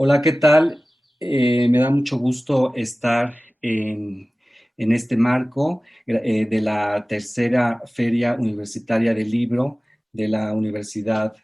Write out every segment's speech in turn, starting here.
Hola, ¿qué tal? Me da mucho gusto estar en este marco de la tercera Feria Universitaria del Libro de la Universidad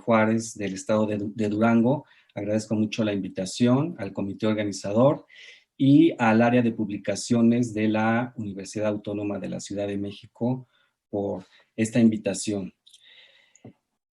Juárez del Estado de Durango. Agradezco mucho la invitación al comité organizador y al área de publicaciones de la Universidad Autónoma de la Ciudad de México por esta invitación.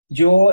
Yo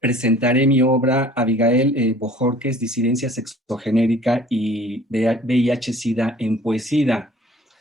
presentaré mi obra Abigail Bojorquez, Disidencia Sexogenérica y VIH-Sida en Poesía.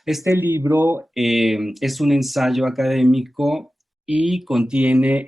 Este libro es un ensayo académico y contiene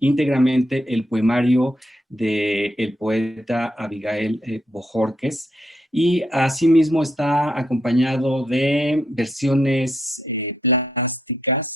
íntegramente el poemario del poeta Abigail Bojorquez, y asimismo está acompañado de versiones plásticas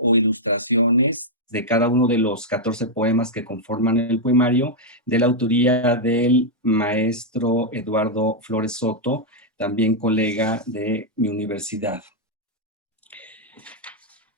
o ilustraciones de cada uno de los 14 poemas que conforman el poemario, de la autoría del maestro Eduardo Flores Soto, también colega de mi universidad.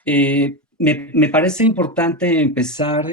Me parece importante empezar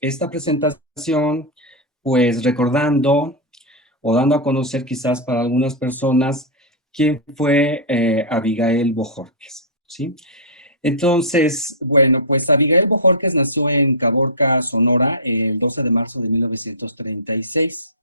esta presentación pues recordando o dando a conocer quizás para algunas personas quién fue Abigail Bojorquez, ¿sí? Entonces, bueno, pues Abigail Bojorquez nació en Caborca, Sonora, el 12 de marzo de 1936.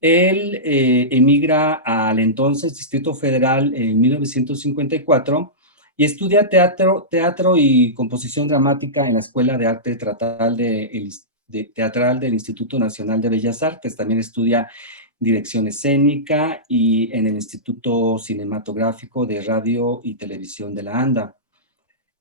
Él emigra al entonces Distrito Federal en 1954 y estudia teatro y composición dramática en la Escuela de Arte Teatral del Instituto Nacional de Bellas Artes. También estudia dirección escénica y en el Instituto Cinematográfico de Radio y Televisión de la ANDA.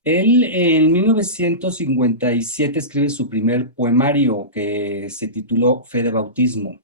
Él en 1957 escribe su primer poemario que se tituló Fe de Bautismo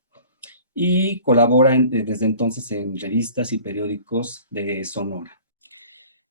y colabora desde entonces en revistas y periódicos de Sonora.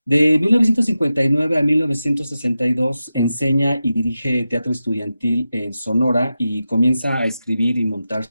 De 1959 a 1962 enseña y dirige teatro estudiantil en Sonora y comienza a escribir y montar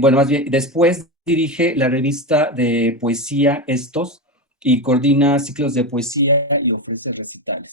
bueno, más bien, después dirige la revista de poesía Estos y coordina ciclos de poesía y ofrece recitales.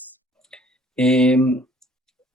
Eh,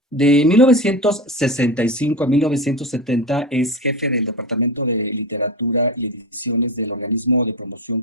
de 1965 a 1970 es jefe del Departamento de Literatura y Ediciones del Organismo de Promoción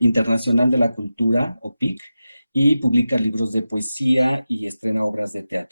Internacional de la Cultura, OPIC, y publica libros de poesía y escribe obras de teatro.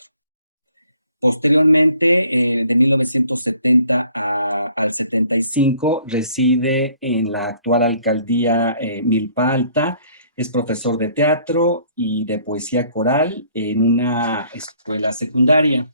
Posteriormente, de 1970 a 75, reside en la actual alcaldía Milpa Alta. Es profesor de teatro y de poesía coral en una escuela secundaria.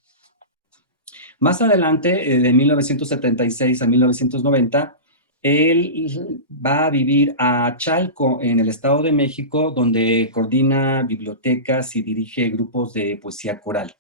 Más adelante, de 1976 a 1990, él va a vivir a Chalco, en el Estado de México, donde coordina bibliotecas y dirige grupos de poesía coral.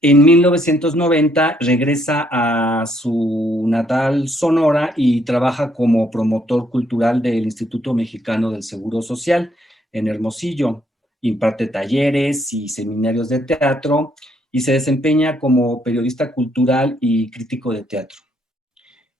En 1990 regresa a su natal Sonora y trabaja como promotor cultural del Instituto Mexicano del Seguro Social en Hermosillo. Imparte talleres y seminarios de teatro y se desempeña como periodista cultural y crítico de teatro.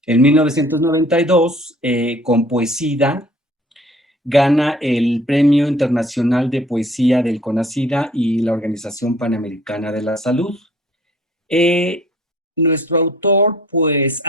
En 1992, con Poesía, gana el Premio Internacional de Poesía del CONACYDA y la Organización Panamericana de la Salud. Nuestro autor, pues,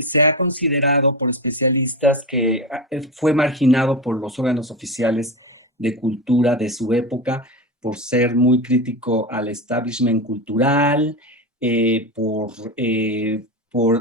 se ha considerado por especialistas que fue marginado por los órganos oficiales de cultura de su época por ser muy crítico al establishment cultural,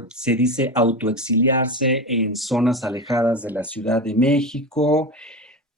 se dice, autoexiliarse en zonas alejadas de la Ciudad de México.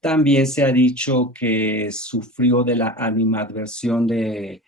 También se ha dicho que sufrió de la animadversión de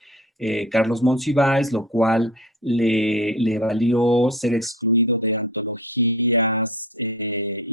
Carlos Monsiváis, lo cual le valió ser excluido de antologías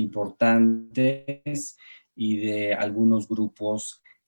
importantes y de algunos grupos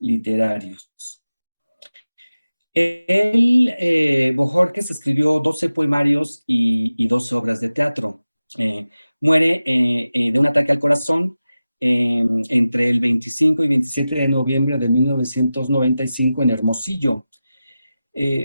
literarios. Él se escribió 12 poemarios y 2 obras de teatro. Una corazón entre el 25 y el 27 de noviembre de 1995 en Hermosillo.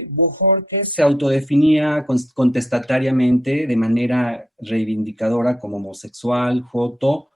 Bojorquez se autodefinía contestatariamente de manera reivindicadora como homosexual, joto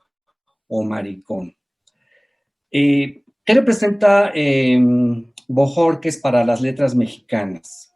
o maricón. ¿Qué representa Bojórquez para las letras mexicanas?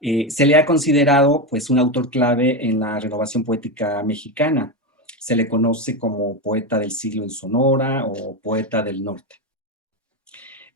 Se le ha considerado pues un autor clave en la renovación poética mexicana. Se le conoce como poeta del siglo en Sonora o poeta del norte.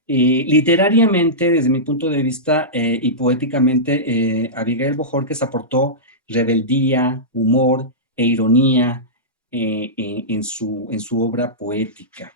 Literariamente, desde mi punto de vista, y poéticamente, Abigail Bojórquez aportó rebeldía, humor e ironía en su obra poética.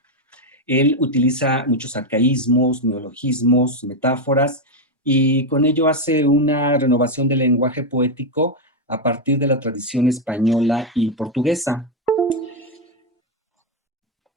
Él utiliza muchos arcaísmos, neologismos, metáforas, y con ello hace una renovación del lenguaje poético a partir de la tradición española y portuguesa.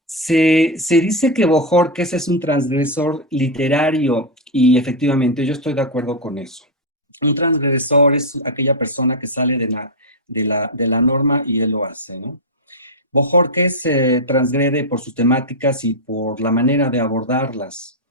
Se dice que Bojórquez es un transgresor literario y efectivamente yo estoy de acuerdo con eso. Un transgresor es aquella persona que sale de la norma y él lo hace, ¿no? Bojórquez transgrede por sus temáticas y por la manera de abordarlas.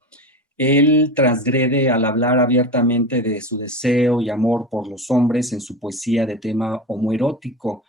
Él transgrede al hablar abiertamente de su deseo y amor por los hombres en su poesía de tema homoerótico,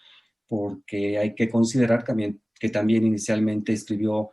porque hay que considerar también que también inicialmente escribió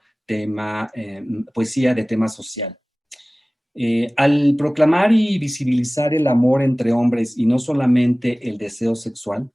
poesía de tema social. Al proclamar y visibilizar el amor entre hombres y no solamente el deseo sexual,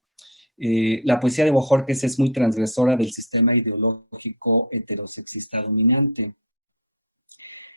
la poesía de Bojórquez es muy transgresora del sistema ideológico heterosexista dominante.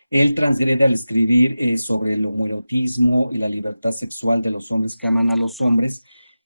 Él transgrede al escribir sobre el homoerotismo y la libertad sexual de los hombres que aman a los hombres,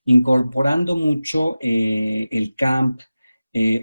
incorporando mucho el camp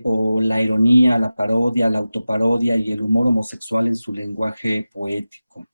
o la ironía, la parodia, la autoparodia y el humor homosexual en su lenguaje poético.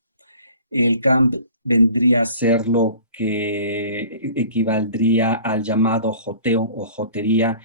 El camp vendría a ser lo que equivaldría al llamado joteo o jotería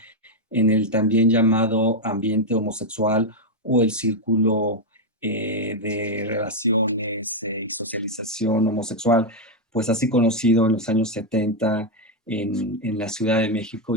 en el también llamado ambiente homosexual o el círculo de relaciones y socialización homosexual, pues así conocido en los años 70 en la Ciudad de México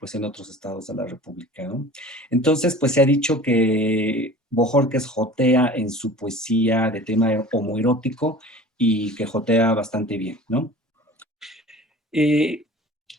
pues en otros estados de la República, ¿no? Entonces, pues se ha dicho que Bojórquez jotea en su poesía de tema homoerótico y que jotea bastante bien, ¿no?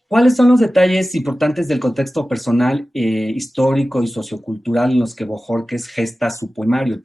¿Cuáles son los detalles importantes del contexto personal, histórico y sociocultural en los que Bojórquez gesta su poemario,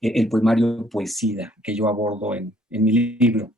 el poemario Poesía, que yo abordo en mi libro?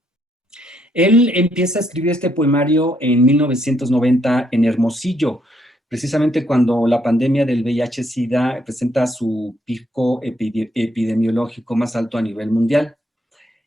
Él empieza a escribir este poemario en 1990 en Hermosillo, precisamente cuando la pandemia del VIH-Sida presenta su pico epidemiológico más alto a nivel mundial.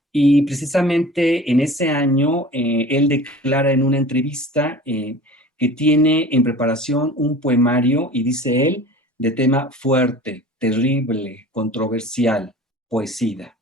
Y precisamente en ese año, él declara en una entrevista que tiene en preparación un poemario, y dice él, de tema fuerte, terrible, controversial, poesía.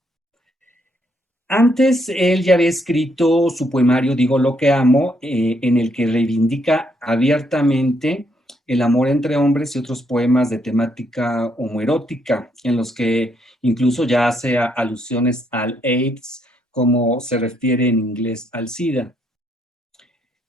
Antes él ya había escrito su poemario Digo lo que amo, en el que reivindica abiertamente el amor entre hombres y otros poemas de temática homoerótica, en los que incluso ya hace alusiones al AIDS, como se refiere en inglés al SIDA.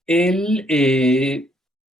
Él,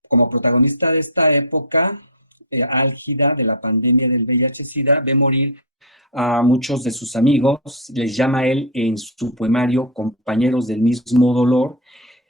como protagonista de esta época álgida de la pandemia del VIH-Sida, ve morir a muchos de sus amigos, les llama él en su poemario compañeros del mismo dolor,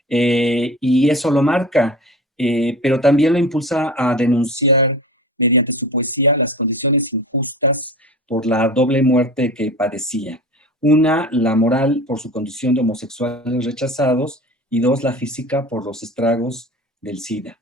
y eso lo marca, pero también lo impulsa a denunciar mediante su poesía las condiciones injustas por la doble muerte que padecía. Una, la moral por su condición de homosexuales rechazados, y dos, la física por los estragos del SIDA.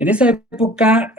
En esa época,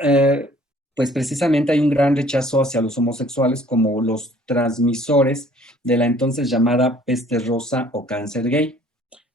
pues precisamente hay un gran rechazo hacia los homosexuales como los transmisores de la entonces llamada peste rosa o cáncer gay.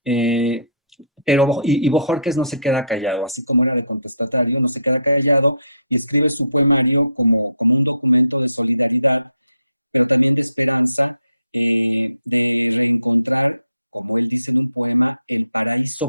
Y Bojórquez no se queda callado, así como era de contestatario, no se queda callado y escribe su poemario como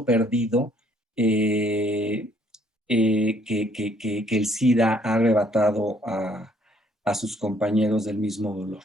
perdido, que el SIDA ha arrebatado a sus compañeros del mismo dolor.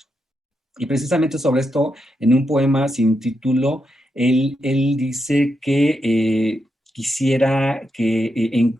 Y precisamente sobre esto, en un poema sin título, él dice que quisiera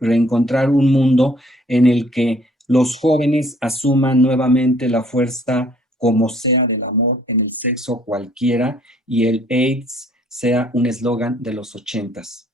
reencontrar un mundo en el que los jóvenes asuman nuevamente la fuerza como sea del amor en el sexo cualquiera, y el AIDS sea un eslogan de los 80s.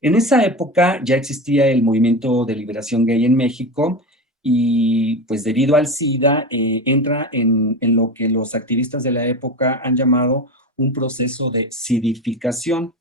En esa época ya existía el movimiento de liberación gay en México, y pues debido al SIDA entra en lo que los activistas de la época han llamado un proceso de sidificación.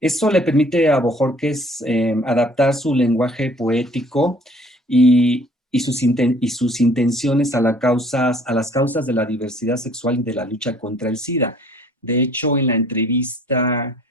Eso le permite a Bojorquez adaptar su lenguaje poético y sus intenciones a las causas de la diversidad sexual y de la lucha contra el SIDA. De hecho, en la entrevista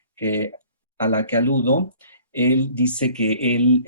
a la que aludo, él dice que él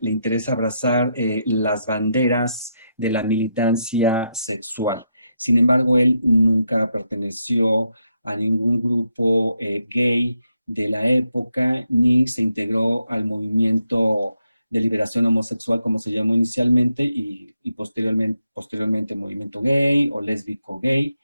le interesa abrazar las banderas de la militancia sexual. Sin embargo, él nunca perteneció a ningún grupo gay de la época, ni se integró al movimiento de liberación homosexual, como se llamó inicialmente, y posteriormente movimiento gay o lésbico gay,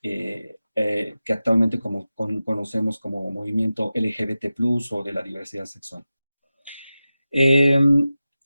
que actualmente conocemos como movimiento LGBT+, o de la diversidad sexual. Eh,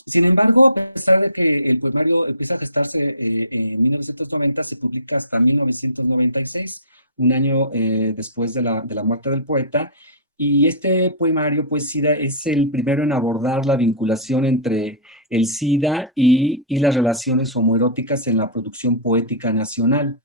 Sin embargo, a pesar de que el poemario empieza a gestarse en 1990, se publica hasta 1996, un año después de la muerte del poeta, y este poemario, pues SIDA, es el primero en abordar la vinculación entre el SIDA y las relaciones homoeróticas en la producción poética nacional.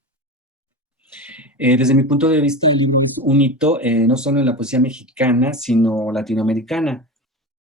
Desde mi punto de vista, el libro es un hito no solo en la poesía mexicana, sino latinoamericana,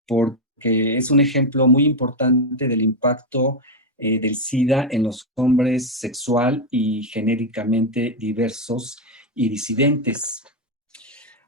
porque es un ejemplo muy importante del impacto del SIDA en los hombres sexual y genéricamente diversos y disidentes.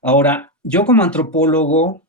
Ahora, yo como antropólogo,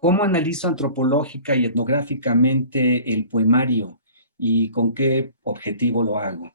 ¿cómo analizo antropológica y etnográficamente el poemario y con qué objetivo lo hago?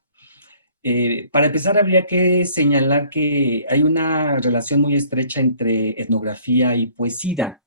Para empezar, habría que señalar que hay una relación muy estrecha entre etnografía y poesía.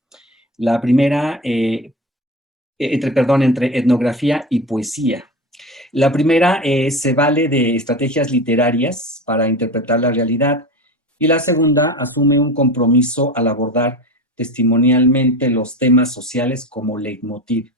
La primera, entre etnografía y poesía. La primera se vale de estrategias literarias para interpretar la realidad y la segunda asume un compromiso al abordar testimonialmente los temas sociales como leitmotiv.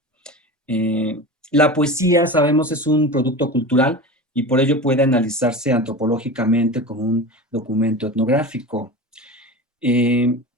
Eh, la poesía, sabemos, es un producto cultural y por ello puede analizarse antropológicamente como un documento etnográfico.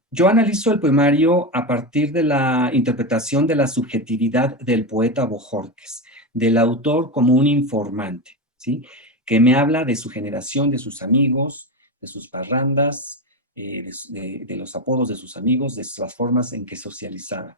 Yo analizo el poemario a partir de la interpretación de la subjetividad del poeta Bojorquez, del autor como un informante, ¿sí? Que me habla de su generación, de sus amigos, de sus parrandas, de los apodos de sus amigos, de las formas en que socializaba.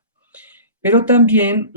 Pero también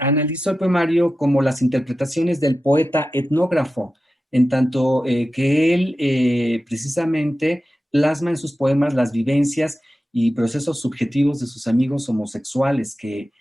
analizo el poemario como las interpretaciones del poeta etnógrafo, en tanto que él precisamente plasma en sus poemas las vivencias y procesos subjetivos de sus amigos homosexuales que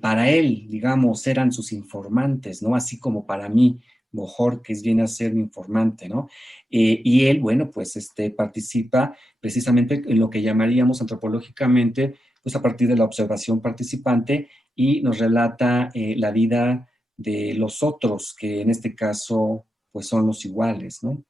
para él, digamos, eran sus informantes, ¿no? Así como para mí, Bojorquez viene a ser mi informante, ¿no? Y él, bueno, pues participa precisamente en lo que llamaríamos antropológicamente, pues a partir de la observación participante y nos relata la vida de los otros, que en este caso, pues son los iguales, ¿no?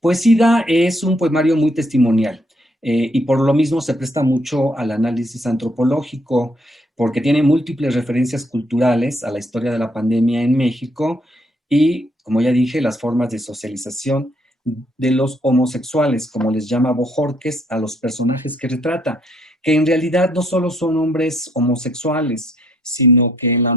Poesía es un poemario muy testimonial y por lo mismo se presta mucho al análisis antropológico porque tiene múltiples referencias culturales a la historia de la pandemia en México y, como ya dije, las formas de socialización de los homosexuales, como les llama Bojorquez a los personajes que retrata, que en realidad no solo son hombres homosexuales, sino que en la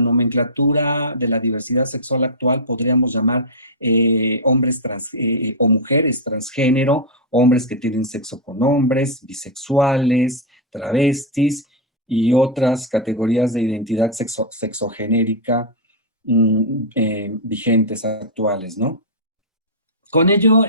nomenclatura de la diversidad sexual actual podríamos llamar hombres o mujeres transgénero, hombres que tienen sexo con hombres, bisexuales, travestis y otras categorías de identidad sexogenérica vigentes actuales, ¿no? Con ello,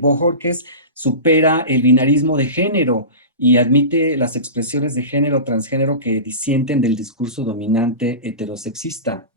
Bojorquez supera el binarismo de género y admite las expresiones de género transgénero que disienten del discurso dominante heterosexista.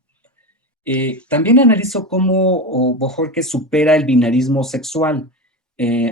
También analizo cómo Bojorquez supera el binarismo sexual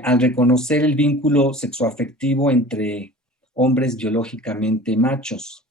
al reconocer el vínculo sexoafectivo entre hombres biológicamente machos.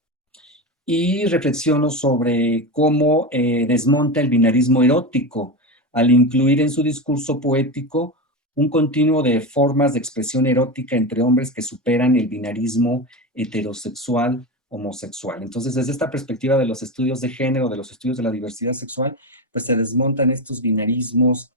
Y reflexiono sobre cómo desmonta el binarismo erótico al incluir en su discurso poético un continuo de formas de expresión erótica entre hombres que superan el binarismo heterosexual homosexual. Entonces, desde esta perspectiva de los estudios de género, de los estudios de la diversidad sexual, pues se desmontan estos binarismos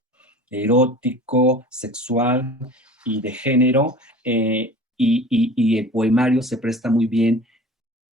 erótico, sexual y de género, y el poemario se presta muy bien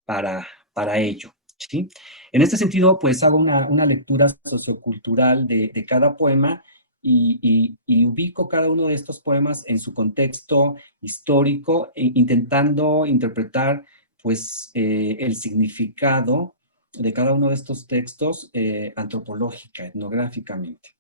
para ello. ¿sí? En este sentido, pues hago una lectura sociocultural de cada poema y ubico cada uno de estos poemas en su contexto histórico, intentando interpretar pues el significado de cada uno de estos textos antropológica, etnográficamente.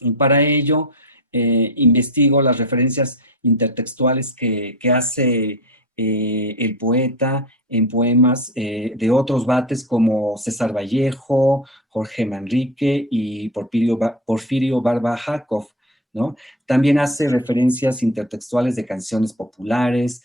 Y para ello investigo las referencias intertextuales que hace el poeta en poemas de otros bates como César Vallejo, Jorge Manrique y Porfirio Barba Jacob, ¿no? También hace referencias intertextuales de canciones populares,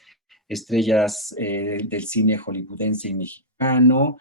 estrellas del cine hollywoodense y mexicano,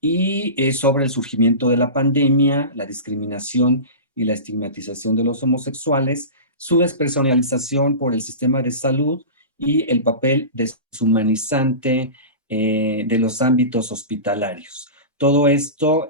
y sobre el surgimiento de la pandemia, la discriminación y la estigmatización de los homosexuales, su despersonalización por el sistema de salud y el papel deshumanizante de los ámbitos hospitalarios. Todo esto,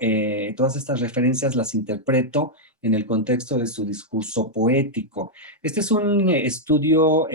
todas estas referencias las interpreto en el contexto de su discurso poético. Este es un estudio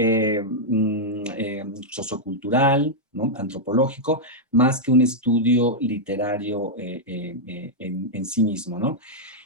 sociocultural, ¿no? Antropológico, más que un estudio literario en sí mismo, ¿no?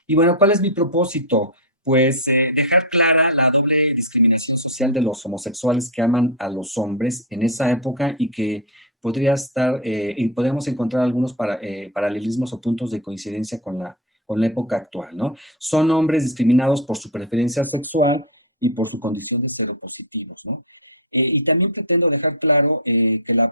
Y bueno, ¿cuál es mi propósito? Pues dejar clara la doble discriminación social de los homosexuales que aman a los hombres en esa época y que podría estar, y podemos encontrar algunos paralelismos o puntos de coincidencia con la época actual, ¿no? Son hombres discriminados por su preferencia sexual y por su condición de seropositivos, ¿no? Y también pretendo dejar claro que la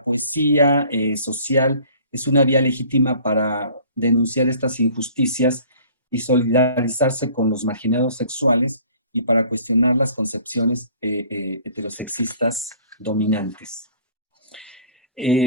poesía social es una vía legítima para denunciar estas injusticias y solidarizarse con los marginados sexuales y para cuestionar las concepciones heterosexistas dominantes.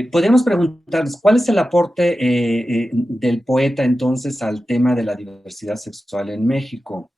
Podemos preguntarnos, ¿cuál es el aporte del poeta entonces al tema de la diversidad sexual en México?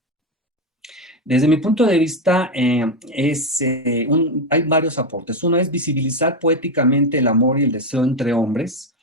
Desde mi punto de vista, hay varios aportes. Uno es visibilizar poéticamente el amor y el deseo entre hombres,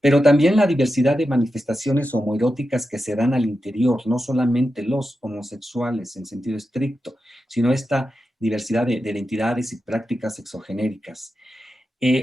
pero también la diversidad de manifestaciones homoeróticas que se dan al interior, no solamente los homosexuales en sentido estricto, sino esta diversidad de identidades y prácticas sexogenéricas.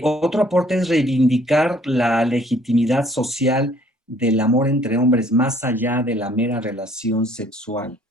Otro aporte es reivindicar la legitimidad social del amor entre hombres más allá de la mera relación sexual,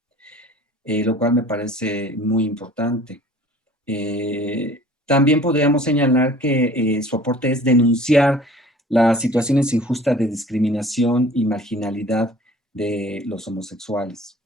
lo cual me parece muy importante. También podríamos señalar que su aporte es denunciar las situaciones injustas de discriminación y marginalidad de los homosexuales.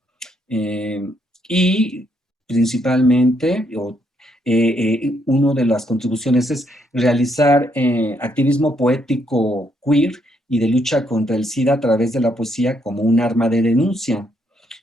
Y principalmente, una de las contribuciones es realizar activismo poético queer y de lucha contra el SIDA a través de la poesía como un arma de denuncia.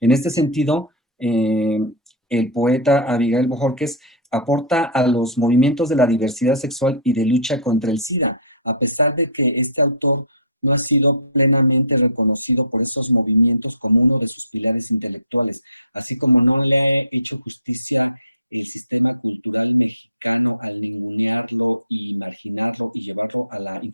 En este sentido, el poeta Abigail Bojorquez aporta a los movimientos de la diversidad sexual y de lucha contra el SIDA, a pesar de que este autor no ha sido plenamente reconocido por esos movimientos como uno de sus pilares intelectuales, así como no le ha hecho justicia.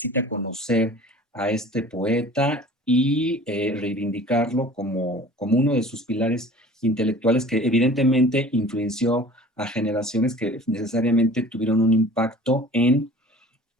Necesita conocer a este poeta y reivindicarlo como uno de sus pilares intelectuales que evidentemente influenció a generaciones que necesariamente tuvieron un impacto en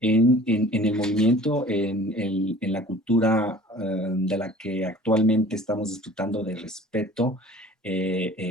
el movimiento, en la cultura de la que actualmente estamos disfrutando de respeto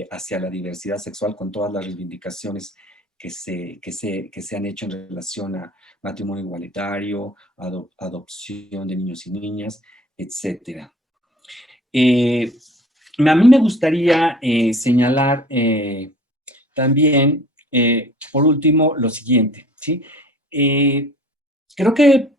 hacia la diversidad sexual con todas las reivindicaciones que se han hecho en relación a matrimonio igualitario, adopción de niños y niñas, etcétera. A mí me gustaría señalar también, por último, lo siguiente, ¿sí? Creo que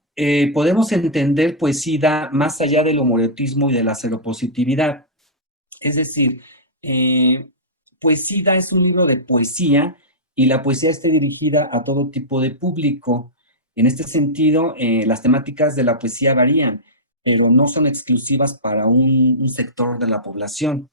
podemos entender poesía más allá del homoerotismo y de la seropositividad. Es decir, Poesía es un libro de poesía y la poesía está dirigida a todo tipo de público. En este sentido, las temáticas de la poesía varían, pero no son exclusivas para un sector de la población.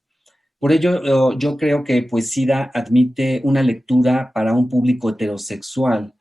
Por ello, yo creo que poesía admite una lectura para un público heterosexual,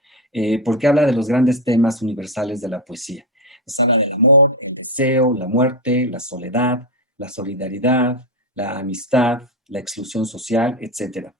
porque habla de los grandes temas universales de la poesía. Nos habla del amor, el deseo, la muerte, la soledad, la solidaridad, la amistad, la exclusión social, etc.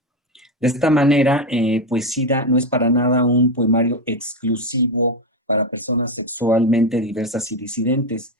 De esta manera, Poesía no es para nada un poemario exclusivo para personas sexualmente diversas y disidentes,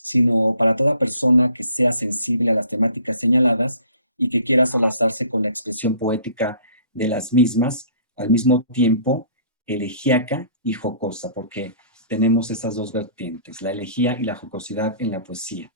sino para toda persona que sea sensible a las temáticas señaladas y que quiera solazarse con la expresión poética de las mismas, al mismo tiempo elegíaca y jocosa, porque tenemos esas dos vertientes, la elegía y la jocosidad en la poesía.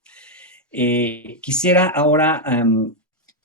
Quisiera ahora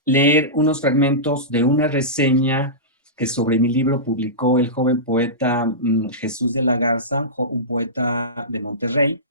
leer unos fragmentos de una reseña que sobre mi libro publicó el joven poeta Jesús de la Garza, un poeta de Monterrey,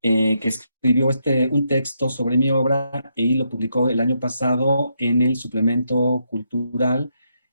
que escribió un texto sobre mi obra y lo publicó el año pasado en el suplemento cultural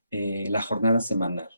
La Jornada Semanal.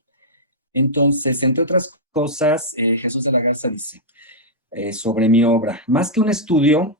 Entonces, entre otras cosas, Jesús de la Garza dice sobre mi obra, más que un estudio,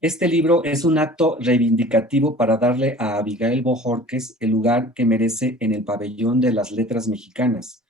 este libro es un acto reivindicativo para darle a Abigail Bojorquez el lugar que merece en el pabellón de las letras mexicanas,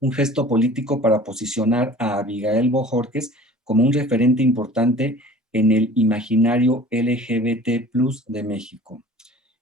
un gesto político para posicionar a Abigail Bojorquez como un referente importante en el imaginario LGBT+ de México.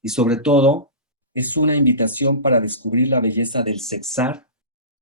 Y sobre todo, es una invitación para descubrir la belleza del sexar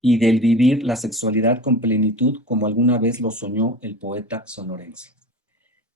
y del vivir la sexualidad con plenitud como alguna vez lo soñó el poeta sonorense.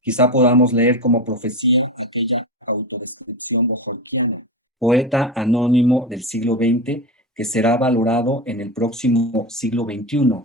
Quizá podamos leer como profecía aquella autodescripción bojorquiana, poeta anónimo del siglo XX que será valorado en el próximo siglo XXI,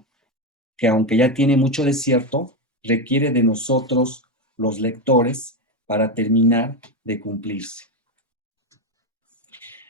que aunque ya tiene mucho de cierto, requiere de nosotros, los lectores, para terminar de cumplirse.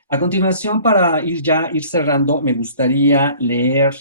A continuación, para ir cerrando, me gustaría leer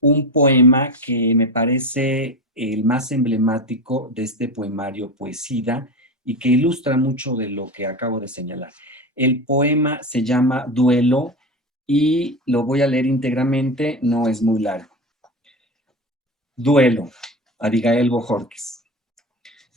un poema que me parece el más emblemático de este poemario Poesía y que ilustra mucho de lo que acabo de señalar. El poema se llama Duelo y lo voy a leer íntegramente, no es muy largo. Duelo, Abigail Bojorquez.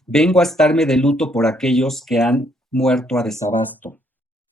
Vengo a estarme de luto por aquellos que han muerto a desabasto,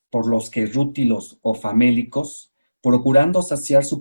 por los que rútilos o famélicos, procurando saciar su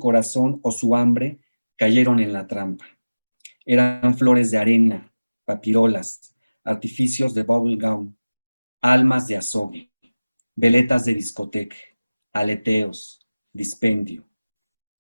corazón, veletas de discoteca, aleteos, dispendio,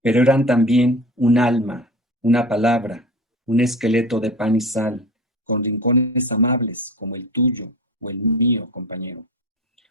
pero eran también un alma, una palabra, un esqueleto de pan y sal, con rincones amables como el tuyo o el mío, compañero.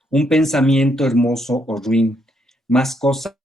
Un pensamiento hermoso o ruin, más cosa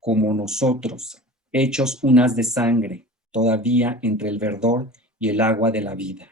como nosotros, hechos unas de sangre, todavía entre el verdor y el agua de la vida.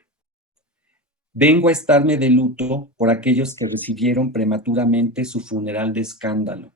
Vengo a estarme de luto por aquellos que recibieron prematuramente su funeral de escándalo,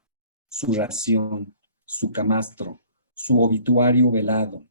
su ración, su camastro, su obituario velado,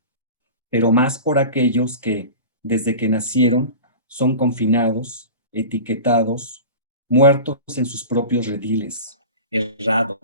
pero más por aquellos que, desde que nacieron, son confinados, etiquetados, muertos en sus propios rediles, errados,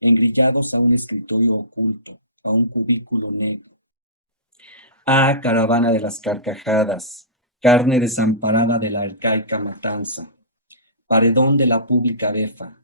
engrillados a un escritorio oculto, a un cubículo negro. Ah, caravana de las carcajadas, carne desamparada de la arcaica matanza, paredón de la pública befa,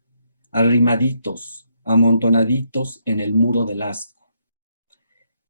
arrimaditos, amontonaditos en el muro del asco.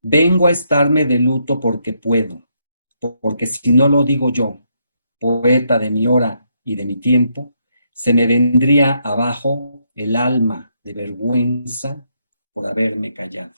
Vengo a estarme de luto porque puedo, porque si no lo digo yo, poeta de mi hora y de mi tiempo, se me vendría abajo el alma de vergüenza por haberme callado.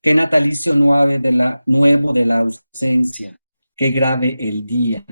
Qué natalicio nuevo de la ausencia, qué grave el día,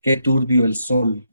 qué turbio el sol.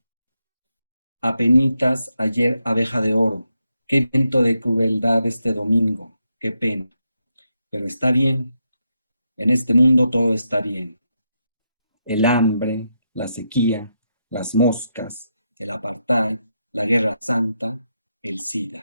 Apenitas ayer abeja de oro, qué viento de crueldad este domingo, qué pena. Pero está bien, en este mundo todo está bien. El hambre, la sequía, las moscas, el apartado, la guerra santa, el SIDA.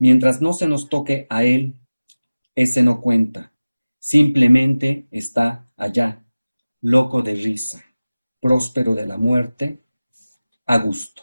Mientras no se nos toque a él, este no cuenta. Simplemente está allá, loco de risa, próspero de la muerte, a gusto.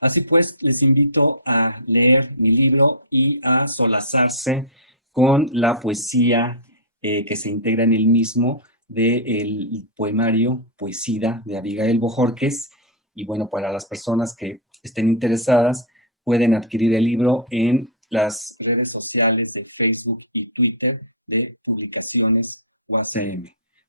Así pues, les invito a leer mi libro y a solazarse con la poesía que se integra en el mismo del poemario Poesía de Abigail Bojorquez. Y bueno, para las personas que estén interesadas, pueden adquirir el libro en las redes sociales de Facebook y Twitter de Publicaciones UACM.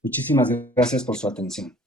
Muchísimas gracias por su atención.